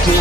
Good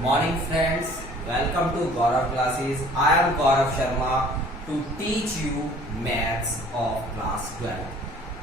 morning friends, welcome to Gaurav classes. I am Gaurav Sharma to teach you maths of class 12.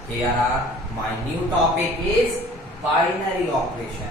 Here are my new topic is binary operation.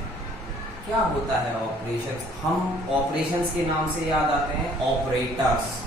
क्या होता है operations? हम operations के नाम से याद आते हैं ऑपरेटर्स।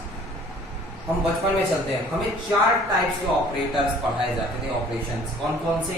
हम बचपन में चलते हैं, हमें 4 टाइप्स के ऑपरेटर्स पढ़ाए जाते थे। ऑपरेशंस कौन कौन से?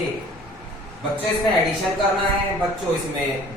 बच्चों इसमें एडिशन करना है, बच्चों इसमें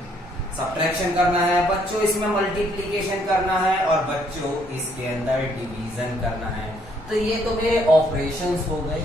सब्ट्रैक्शन करना है, बच्चों इसमें मल्टीप्लिकेशन करना है और बच्चों इसके अंदर डिवीजन करना है। तो ये तो मेरे ऑपरेशंस हो गए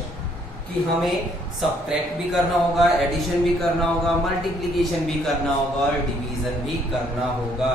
कि हमें सब्ट्रैक्ट भी करना होगा, एडिशन भी करना होगा, मल्टीप्लिकेशन भी करना होगा और डिवीजन भी करना होगा।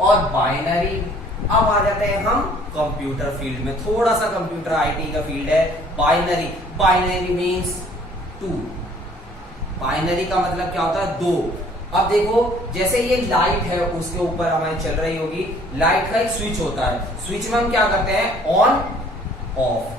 और बाइनरी, अब आ जाते हैं हम कंप्यूटर फील्ड में। थोड़ा सा कंप्यूटर आईटी का फील्ड है। Binary, binary means 2। बाइनरी का मतलब क्या होता है? 2। अब देखो, जैसे ये लाइट है, उसके ऊपर हमारी चल रही होगी, लाइट का एक स्विच होता है। स्विच में हम क्या करते हैं? On off.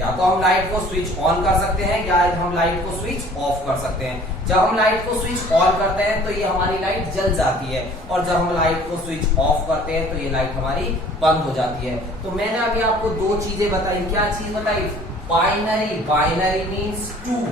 या तो हम लाइट को स्विच ऑन कर सकते हैं या हम लाइट को स्विच ऑफ कर सकते हैं। जब हम लाइट को स्विच ऑन करते हैं तो ये हमारी लाइट जल जाती है और जब हम लाइट को स्विच ऑफ करते हैं तो ये लाइट हमारी बंद हो जाती है। तो मैंने अभी आपको 2 चीजें बताई। क्या चीज बताई? Binary, binary means 2।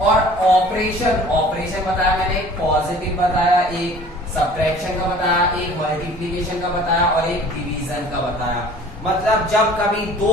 और ऑपरेशन, ऑपरेशन बताया मैंने, एक पॉजिटिव बताया, एक सब्ट्रैक्शन का बताया, एक मल्टीप्लिकेशन का बताया और एक डिवीजन का बताया। मतलब जब कभी दो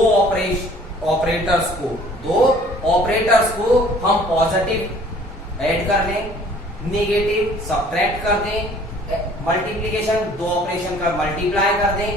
ऑपरेटर्स को हम पॉजिटिव ऐड कर लें, नेगेटिव सब्ट्रैक्ट कर दें, मल्टीप्लिकेशन 2 ऑपरेशन का मल्टीप्लाई कर दें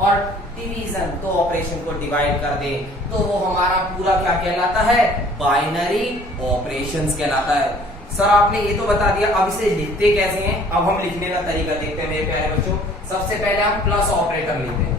और डिवीजन 2 ऑपरेशन को डिवाइड कर दें, तो वो हमारा पूरा क्या कहलाता है? बाइनरी ऑपरेशंस कहलाता है। सर आपने ये तो बता दिया, अब इसे लिखते कैसे हैं? अब हम लिखने का तरीका देखते हैं मेरे प्यारे बच्चों। सबसे पहले हम प्लस ऑपरेटर लेते हैं।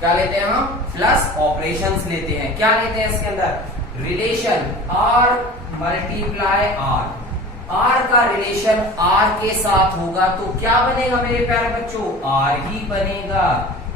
क्या लेते हैं हम? प्लस ऑपरेशंस लेते हैं। क्या लेते हैं इसके अंदर? Relation R multiply R। R का रिलेशन R के साथ होगा तो क्या बनेगा मेरे प्यारे बच्चों? R ही बनेगा।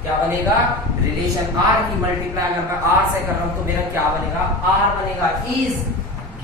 क्या बनेगा? रिलेशन R की मल्टीप्लाई अगर मैं R से कर रहा हूं तो मेरा क्या बनेगा? R बनेगा। Is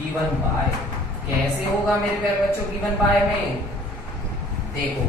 given by. कैसे होगा मेरे प्यारे बच्चों गिवन बाय में? देखो,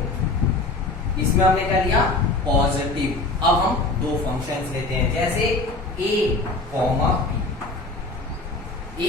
इसमें हमने क्या लिया? पॉजिटिव। अब हम 2 फंक्शंस लेते हैं, जैसे a, b। a,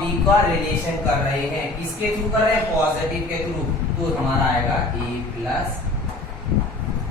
b का रिलेशन कर रहे हैं, किसके थ्रू कर रहे हैं? पॉजिटिव के थ्रू। तो हमारा आएगा a प्लस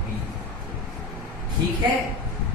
b। ठीक है।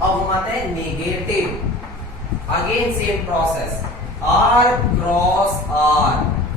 अब हम आते हैं negative. Again same process, r cross r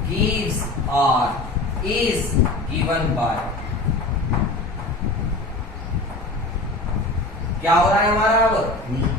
gives r is given by. क्या हो रहा है हमारा? अब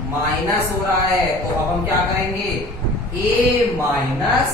माइनस हो रहा है, तो अब हम क्या करेंगे? a माइनस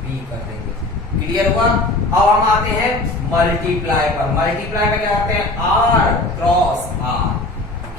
b कर देंगे। क्लियर हुआ? अब हम आते हैं मल्टीप्लाई पर। मल्टीप्लाई में क्या करते हैं? r cross r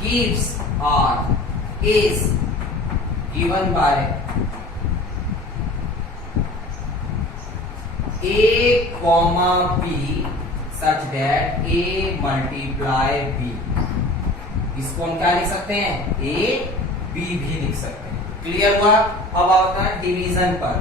gives r is given by a comma b such that a multiply b। इसको हम क्या लिख सकते हैं? a b भी लिख सकते हैं। क्लियर हुआ? अब आता है डिवीजन पर।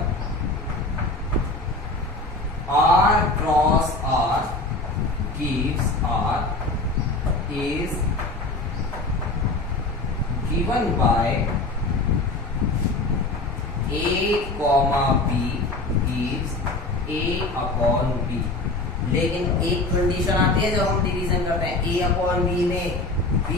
r cross r gives r is given by a comma b gives a upon b। लेकिन एक कंडीशन आती है जब हम डिवीजन करते हैं, a अपॉन b में b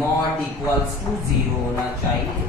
नॉट इक्वल्स टू 0 होना चाहिए।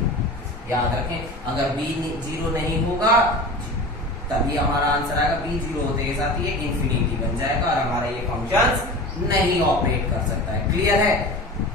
याद रखें, अगर b 0 नहीं होगा तभी हमारा आंसर आएगा। b 0 होते के साथ ये इंफिनिटी बन जाएगा और हमारा ये फंक्शन नहीं ऑपरेट कर सकता है। क्लियर है?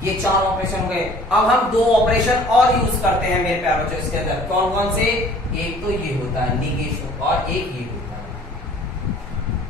ये 4 ऑपरेशन हो गए। अब हम 2 ऑपरेशन और यूज करते हैं मेरे प्यारे बच्चों इसके अंदर। कौन कौन से? एक तो ये होता है निगेशन और एक ये होता है।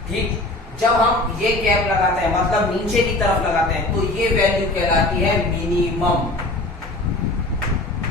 ठीक, जब हम ये कैप लगाते हैं मतलब नीचे की तरफ लगाते हैं तो ये वैल्यू कहलाती है मिनिमम।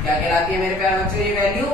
क्या कहलाती है मेरे प्यारे बच्चों? ये वैल्यू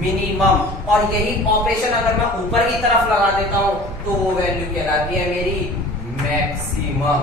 मिनिमम। और यही ऑपरेशन अगर मैं ऊपर की तरफ लगा देता हूं तो वो वैल्यू कहलाती है मेरी मैक्सिमम।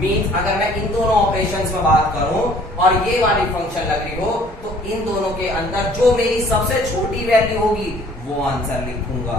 मीन्स अगर मैं इन दोनों ऑपरेशंस में बात करूं और ये वाली फंक्शन लग रही हो तो इन दोनों के अंदर जो मेरी सबसे छोटी वैल्यू होगी वो आंसर लिखूंगा।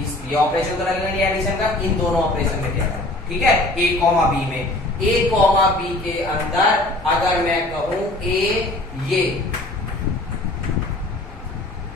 इस ये ऑपरेशन तो लगने नहीं एडिशन का, इन दोनों ऑपरेशन में क्या है, ठीक है, ए कॉमा बी में, ए कॉमा बी के अंदर अगर मैं कहूं ए ये,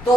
तो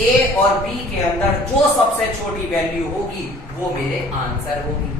ए और बी के अंदर जो सबसे छोटी वैल्यू होगी वो मेरे आंसर होगी।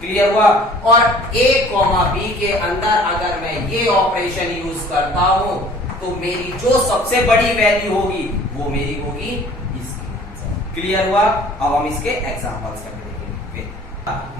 क्लियर हुआ? और ए कॉमा बी के अंदर अगर मैं ये ऑपरेशन यूज करता हूं तो मेरी जो सबसे बड़ी वैल्यू होगी वो मेरी होगी इसकी आंसर। क्लियर हुआ? अब हम इसके एग्जांपल्स करके देखेंगे।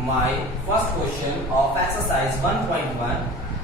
My first question of exercise 1.1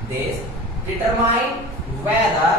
this determine whether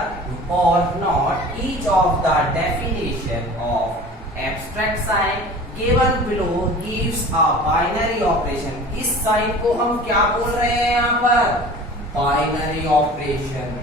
or not each of the definition of abstract sign given below gives a binary operation। इस साइन को हम क्या बोल रहे हैं यहां पर? Binary operation.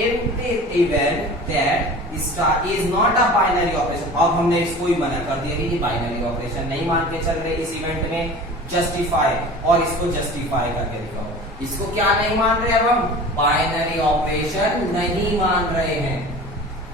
In the event that star is not a binary operation, अब हमने इसको ही मना कर दिया कि ये बाइनरी ऑपरेशन नहीं मान के चल रहे इस इवेंट में, जस्टिफाई, और इसको जस्टिफाई करके दिखाओ। इसको क्या नहीं मान रहे? अब हम बाइनरी ऑपरेशन नहीं मान रहे हैं,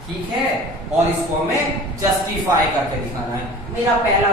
ठीक है, और इसको हमें जस्टिफाई करके दिखाना है। मेरा पहला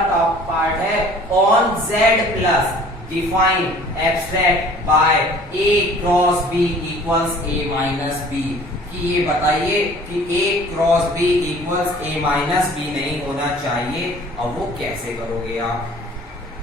पार्ट है on Z plus define abstract by A cross B equals A minus B. कि ये बताइए कि A cross B equals A minus B नहीं होना चाहिए। अब वो कैसे करोगे आप?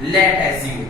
लेट एज्यूम,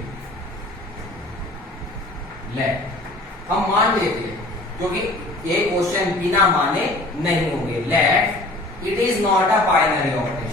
लेट हम मान लेते हैं क्योंकि ये क्वेश्चन बिना माने नहीं होंगे। Let it is not a binary operation.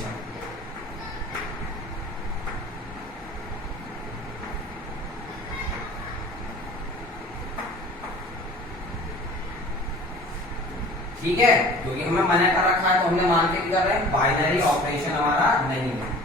ठीक है, क्योंकि हमें मना कर रखा है तो हमने मान के क्या कर रहे हैं? बाइनरी ऑपरेशन हमारा नहीं है।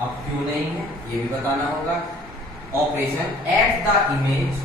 अब क्यों नहीं है ये भी बताना होगा। ऑपरेशन एट द इमेज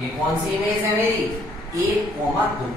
ये कौन सी इमेज है मेरी? 1,2।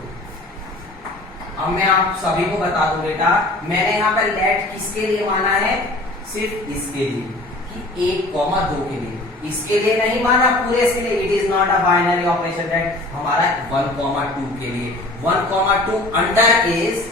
अब मैं आप सभी को बता दूं बेटा, मैंने यहां पर लेट किसके लिए माना है? सिर्फ इसके लिए कि 1,2 के लिए, इसके लिए नहीं माना पूरे इसके लिए। It is not a binary operation that हमारा 1,2 के लिए। 1,2 अंडर इज,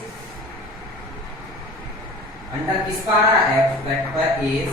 अंडर किसका आ रहा है? एब्स्ट्रैक्ट पर इज।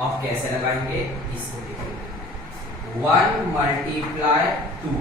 अब कैसे लगाएंगे इसको देखिए। 1 मल्टीप्लाई 2,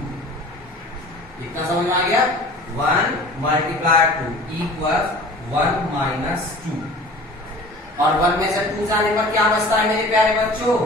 इतना समझ में आ गया? 1 मल्टीप्लाई 2 इक्वल 1 माइनस 2, और 1 में से 2 जाने पर क्या बचता है मेरे प्यारे बच्चों?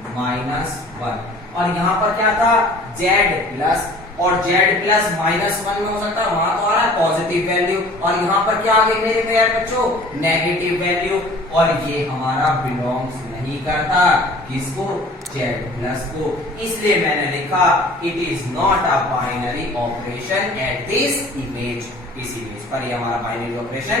-1। और यहाँ पर क्या था? z प्लस, और z प्लस -1 में हो सकता है, वहां तो आ रहा है पॉजिटिव वैल्यू, और यहाँ पर क्या आ गई मेरे प्यारे बच्चों? Negative value. और ये हमारा बिलोंग्स नहीं करता किसको? z प्लस को। इसलिए मैंने लिखा it is not a binary operation at this image. इस इमेज पर ये हमारा बाइनरी ऑपरेशन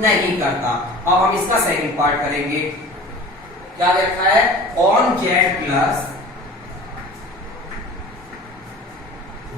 नहीं करता। अब हम इसका सेकंड पार्ट करेंगे। क्या देखा है? On Z plus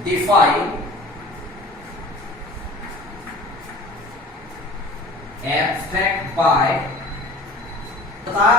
define abstract by तथा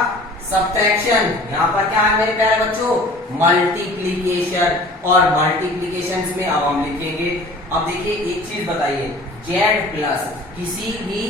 सब्ट्रैक्शन। यहां पर क्या है मेरे प्यारे बच्चों? मल्टीप्लीकेशन। और मल्टीप्लीकेशन में अब हम लिखेंगे। अब देखिए एक चीज बताइए, जेड प्लस किसी भी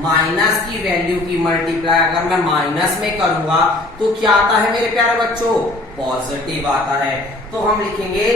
माइनस की वैल्यू की मल्टीप्लाई अगर मैं माइनस में करूंगा तो क्या आता है मेरे प्यारे बच्चों? पॉजिटिव आता है। तो हम लिखेंगे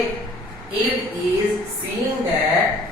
इट इज सीन दैट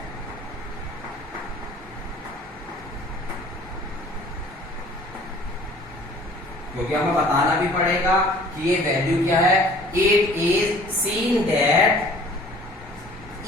क्योंकि हमें बताना भी पड़ेगा कि ये वैल्यू क्या है। It is seen that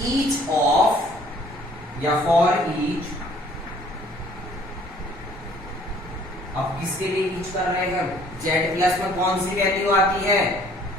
each of या फॉर ईच, अब किसके लिए ईच कर रहे हैं? जेड प्लस में कौन सी वैल्यू आती है?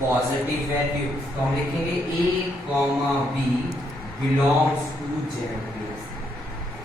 Positive value. तो हम लिखेंगे A comma B belongs to Z plus.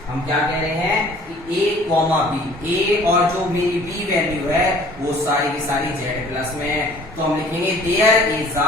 हम क्या कह रहे हैं कि ए कॉमा बी, ए और जो मेरी बी वैल्यू है वो सारी की सारी जेड प्लस में है। तो हम लिखेंगे there is a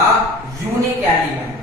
unique element.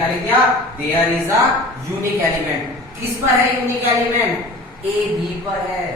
क्या लिख दिया, there is a unique element. किस पर है यूनिक एलिमेंट, ए बी पर है,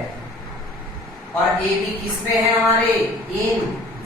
और ए बी किस में है हमारे, इन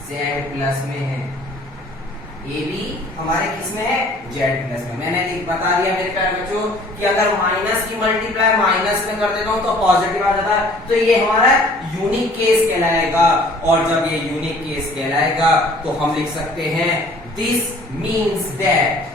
जेड प्लस में है। ए बी हमारे किस में है, जेड प्लस में। मैंने बता दिया मेरे प्यारे बच्चों कि अगर माइनस की मल्टीप्लाई माइनस में कर देता हूं तो पॉजिटिव आ जाता है, तो ये हमारा यूनिक केस कहलाएगा। और जब ये यूनिक केस कहलाएगा तो हम लिख सकते हैं दिस मीन्स दैट,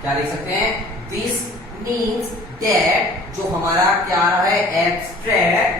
क्या लिख सकते हैं, दिस मीन्स दैट, जो हमारा क्या रहा है, एब्स्ट्रैक्ट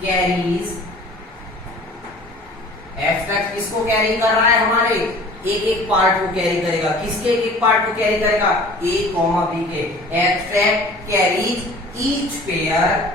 कैरीज, एब्स्ट्रैक्ट किसको कैरी कर रहा है, हमारे एक एक पार्ट को कैरी करेगा। किसके एक एक पार्ट को कैरी करेगा, ए कॉमा बी के। एब्स्ट्रैक्ट कैरीज ईच पेयर,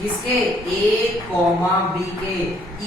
किसके, ए कॉमा बी के,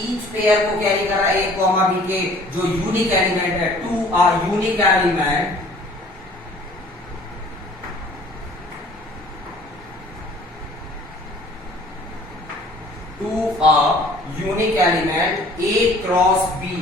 ईच पेयर को कैरी कर रहा है ए कॉमा बी के, जो यूनिक एलिमेंट है, to a unique element, to a unique element A cross B,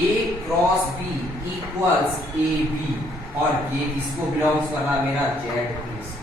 A cross B equals A B, और ये किसको बिलोंग्स कर रहा है, मेरा जेड प्लस।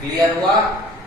क्लियर हुआ,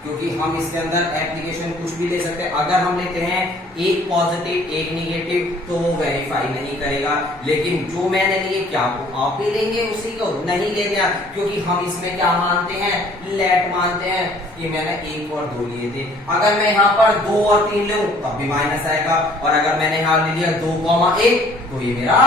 क्योंकि हम इसके अंदर एप्लीकेशन कुछ भी ले सकते हैं। अगर हम लेते हैं एक पॉजिटिव एक निगेटिव तो वो वेरीफाई नहीं करेगा, लेकिन जो मैंने लिए क्या आप भी लेंगे उसी को, नहीं लेंगे, क्योंकि हम इसमें क्या मानते हैं, लेट मानते हैं कि मैंने एक और दो लिए थे। अगर मैं यहाँ पर 2 और 3 लूं तब भी माइनस आएगा, और अगर मैंने यहाँ ले लिया 2,1 तो ये मेरा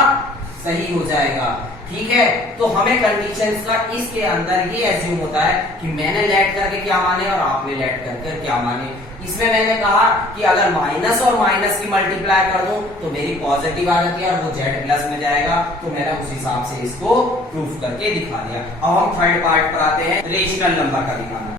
सही हो जाएगा। ठीक है, तो हमें कंडीशंस का इसके अंदर ये एज्यूम होता है कि मैंने लेट करके क्या माने और आपने लेट करके क्या माने। इसमें मैंने कहा कि अगर माइनस और माइनस की मल्टीप्लाई कर दूं तो मेरी पॉजिटिव आ जाती है और वो जेड प्लस में जाएगा, तो मैंने उस हिसाब से इसको प्रूफ करके दिखा दिया। अब हम थर्ड पार्ट पर आते हैं, रेशनल नंबर का दिखाना।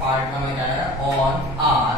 पार्ट में क्या है, on R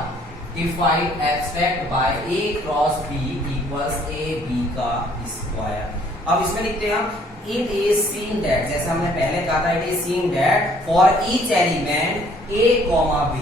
define abstract by A cross B equals A B का स्क्वायर। अब इसमें लिखते हैं हम it is seen that, जैसे हमने पहले कहा था, it is seen that for each element a comma b,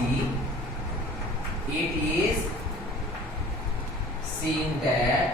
it is seen that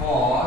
for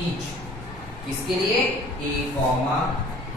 each, किसके लिए, a comma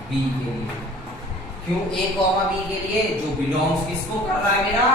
b के लिए। क्यों a comma b के लिए, जो बिलोंग्स किसको कर रहा है मेरा,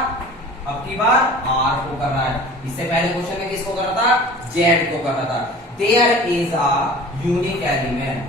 अब की बार R को कर रहा है, इससे पहले क्वेश्चन में किसको कर रहा था, Z को कर रहा था। There is a unique element,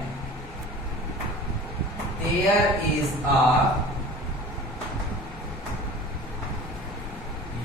there is a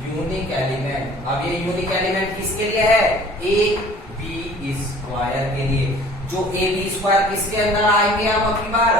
unique element। अब ये यूनिक एलिमेंट किसके लिए है, ए बी स्क्वायर के लिए। जो ए बी स्क्वायर किसके अंदर आएंगे, अब की बार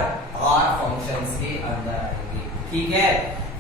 R फंक्शंस के अंदर आएंगे। ठीक है,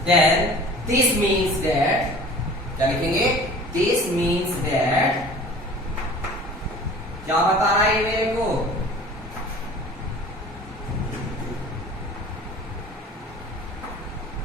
देन this means that, क्या लिखेंगे, this means that, क्या बता रहा है मेरे को,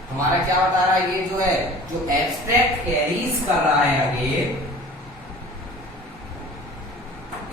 हमारा क्या बता रहा है, ये जो है, जो एब्स्ट्रैक्ट कैरीज कर रहा है आगे,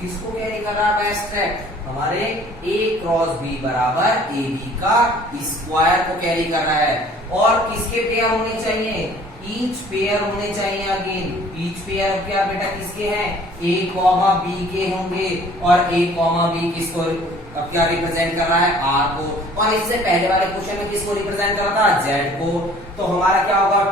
किसको कैरी कर रहा है एब्स्ट्रैक्ट, हमारे a क्रॉस b बराबर ए बी का स्क्वायर को कैरी कर रहा है। और किसके पेयर होने चाहिए, ईच पेयर होने चाहिए। अगेन ईच पेयर क्या बेटा किसके हैं, a कॉमा b के होंगे, और a कॉमा b किसको अब क्या रिप्रेजेंट कर रहा है, r को। और इससे पहले वाले क्वेश्चन में किसको रिप्रेजेंट कर रहा था, z को। तो हमारा क्या होगा,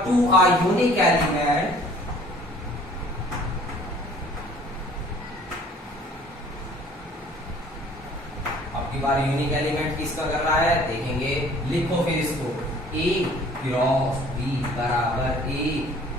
टू आर यूनिक एलिमेंट, आपकी बार यूनिक एलिमेंट किसका कर रहा है, देखेंगे, लिखो फिर इसको, a क्रॉस b बराबर A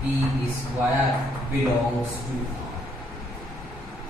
B square belongs to,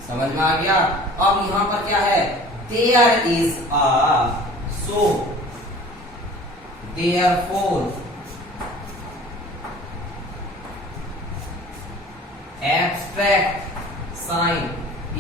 समझ में आ गया। अब यहां पर क्या है, there is a, so therefore abstract sign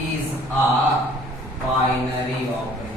is a binary operation.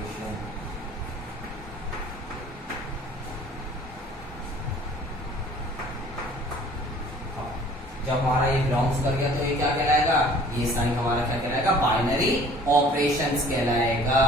जब हमारा ये बिलोंग्स कर गया तो ये क्या कहलाएगा, ये साइन हमारा क्या कहलाएगा, बाइनरी ऑपरेशंस कहलाएगा।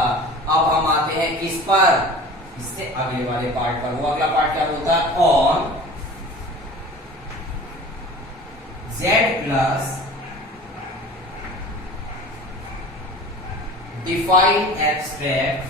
अब हम आते हैं किस पर, इससे अगले वाले पार्ट पर। वो अगला पार्ट क्या बोलता है? On z plus define abstract,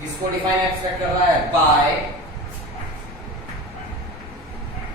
किसको डिफाइन एब्स्ट्रैक्ट कर रहा है? By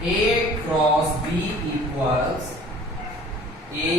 a cross b equals a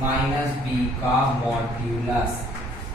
minus b का मॉड्यूलस।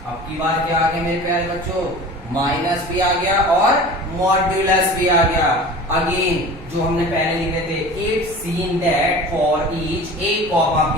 अब की बार क्या आ गया मेरे प्यारे बच्चों? माइनस भी आ गया और मॉड्यूलस भी आ गया। अगेन जो हमने पहले लिखे थे, if seen that for each a comma b,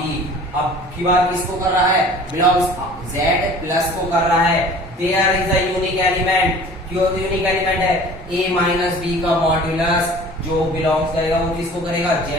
अब की बार किसको कर रहा है? बिलोंग्स z प्लस को कर रहा है। There is a unique element, क्यों यूनिक एलिमेंट है? a माइनस b का मॉड्यूलस जो बिलोंग्स करेगा वो किसको करेगा? z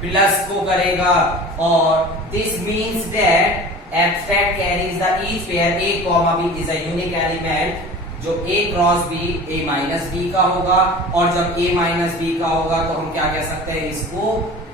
प्लस को करेगा। और this means that abstract carries the each pair a comma b is a unique element, जो a cross b a minus b का होगा। और जब a माइनस b का होगा तो हम क्या कह सकते हैं? इसको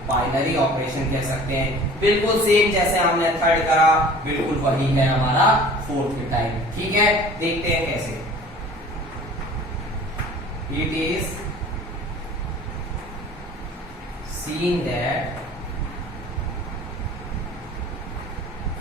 बाइनरी ऑपरेशन कह सकते हैं। बिल्कुल सेम जैसे हमने थर्ड करा, बिल्कुल वही है हमारा फोर्थ टाइप। ठीक है, देखते हैं कैसे। It is seen that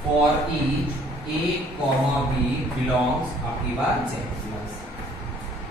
for each a comma b belongs, आपकी बात z plus,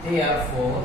therefore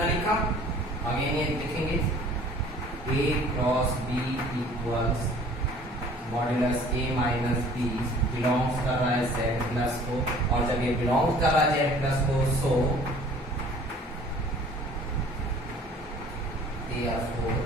लिखा। अगेन ये लिखेंगे a cross b equals modulus a minus b belongs कर रहा है z प्लस को, और जब ये बिलोंग्स कर रहा है z प्लस को, सो therefore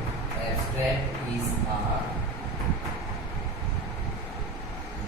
abstract is a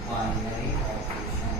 binary operation।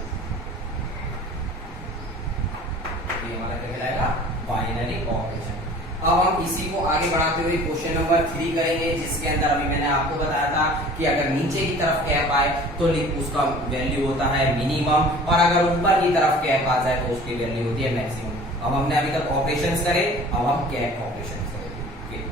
ये हमारा क्या कहलाएगा? Binary operation. अब हम इसी को आगे बढ़ाते हुए क्वेश्चन नंबर 3 करेंगे, जिसके अंदर अभी मैंने आपको बताया था कि अगर नीचे की तरफ कैप आए तो उसका वैल्यू होता है मिनिमम, और अगर ऊपर की तरफ कैप आ जाए तो उसकी वैल्यू होती है मैक्सिमम। अब हमने अभी तक ऑपरेशंस करे, अब हम कैप ऑपरेशंस करेंगे।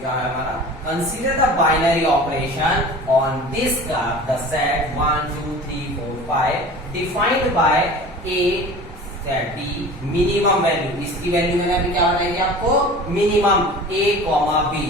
क्या है हमारा? Consider the binary operation on this graph, the set 1 2 3 4 5 defined by a set b minimum value. इसकी वैल्यू मैंने अभी क्या बताई थी आपको? Minimum a comma b।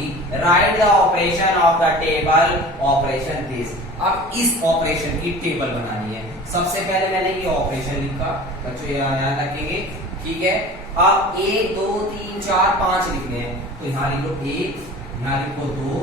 Right the operation of the table operation this. अब इस ऑपरेशन की टेबल बनानी है। सबसे पहले मैंने ये ऑपरेशन लिखा, बच्चों ये याद रखेंगे। ठीक है, अब 1 2 3 4 5 लिखने हैं, तो यहाँ लिखो 1, यहाँ लिखो 2,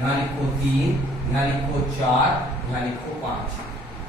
यहाँ लिखो 3, यहाँ लिखो 4, यहाँ लिखो 5।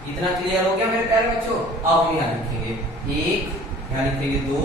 इतना क्लियर हो गया मेरे प्यारे बच्चों? अब हम यहाँ लिखेंगे 1, यहाँ लिखेंगे 2,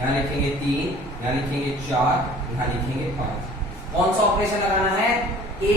यहाँ लिखेंगे 3, यहाँ लिखेंगे 4, यहाँ लिखेंगे 5। कौन सा ऑपरेशन लगाना है? a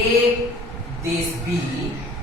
दिस b,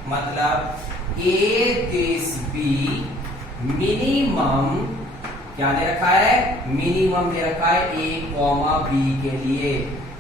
मतलब a दिस b मिनिमम क्या दे रखा है? मिनिमम दे रखा है a कॉमा b के लिए,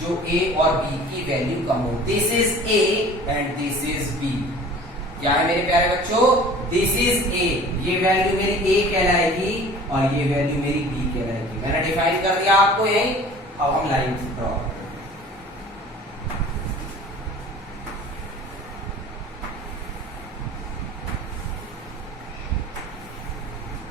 जो a और b की वैल्यू कम हो। This is a and this is b। क्या है मेरे प्यारे बच्चों? दिस इज a, ये वैल्यू मेरी a कहलाएगी और ये वैल्यू मेरी b कहलाएगी। मैंने डिफाइन कर दिया आपको यही। अब हम लाइन ड्रॉ।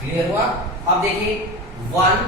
क्लियर हुआ। अब देखिए 1,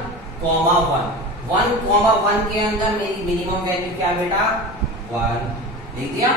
1 के अंदर मेरी मिनिमम वैल्यू क्या बेटा 1 लिख दिया।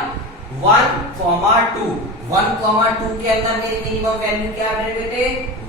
1, 2 के अंदर मेरी मिनिमम वैल्यू क्या है बेटे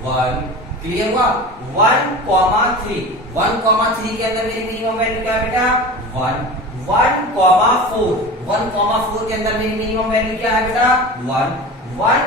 1। क्लियर हुआ। 1, 3 के अंदर मेरी मिनिमम वैल्यू क्या है बेटा 1। 1, 4 के अंदर मेरी मिनिमम वैल्यू क्या है बेटा 1। 1,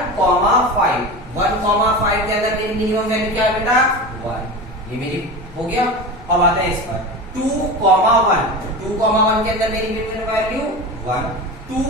5 के अंदर मेरी मिनिमम वैल्यू क्या है बेटा 1। ये मेरी हो गया। अब आता है इस पर 2, 1 के अंदर मेरी मिनिमम वैल्यू 1। 2,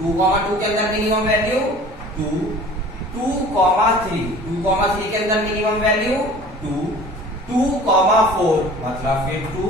2 के अंदर मिनिमम वैल्यू 2। 2, 3 के अंदर मिनिमम वैल्यू 2। 2, 4 मतलब फिर 2।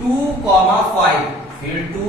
2, 5 फिर 2।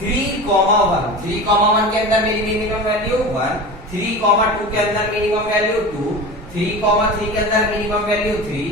3, 1 के अंदर मेरी मिनिमम वैल्यू 1। 3, 2 के अंदर मिनिमम वैल्यू 2। 3, 3 के अंदर मिनिमम वैल्यू 3।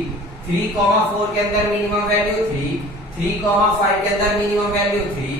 3, 4 के अंदर मिनिमम वैल्यू 3। 3, 5 के अंदर मिनिमम वैल्यू 3।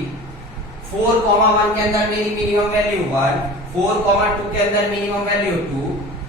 4, 1 के अंदर मेरी मिनिमम वैल्यू 1। 4, 2 के अंदर मिनिमम वैल्यू 2।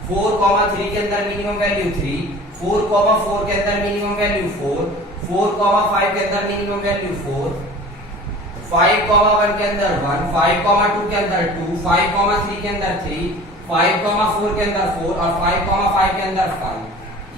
4, 3 के अंदर मिनिमम वैल्यू 3। 4, 4 के अंदर मिनिमम वैल्यू 4। 4, 5 के अंदर मिनिमम वैल्यू 4। 5, 1 के अंदर 1। 5, 2 के अंदर 2। 5, 3 के अंदर 3। 5, 4 के अंदर 4 और 5, 5 के अंदर 5।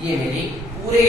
ये मेरे पूरे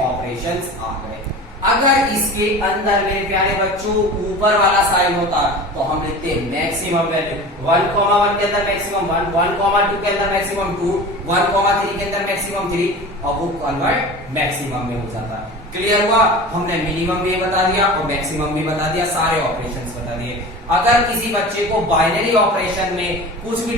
ऑपरेशंस आ गए। अगर इसके अंदर मेरे प्यारे बच्चों ऊपर वाला साइन होता तो हम लिखते हैं मैक्सिमम वैल्यू 1, 1 के अंदर मैक्सिमम 1, 1, 2 के अंदर मैक्सिमम 2, 1, 3 के अंदर मैक्सिमम 3 और वो कन्वर्ट मैक्सिमम में हो जाता है। क्लियर हुआ। हमने मिनिमम भी बता दिया और मैक्सिमम भी बता दिया, सारे ऑपरेशंस बता दिए। अगर किसी बच्चे को बाइनरी ऑपरेशन में कुछ भी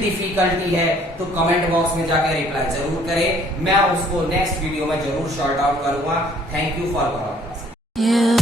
डिफिकल्टी है तो कमेंट बॉक्स में जाकर रिप्लाई जरूर करें, मैं उसको नेक्स्ट वीडियो में जरूर शॉर्ट आउट करूंगा। Thank you for watching.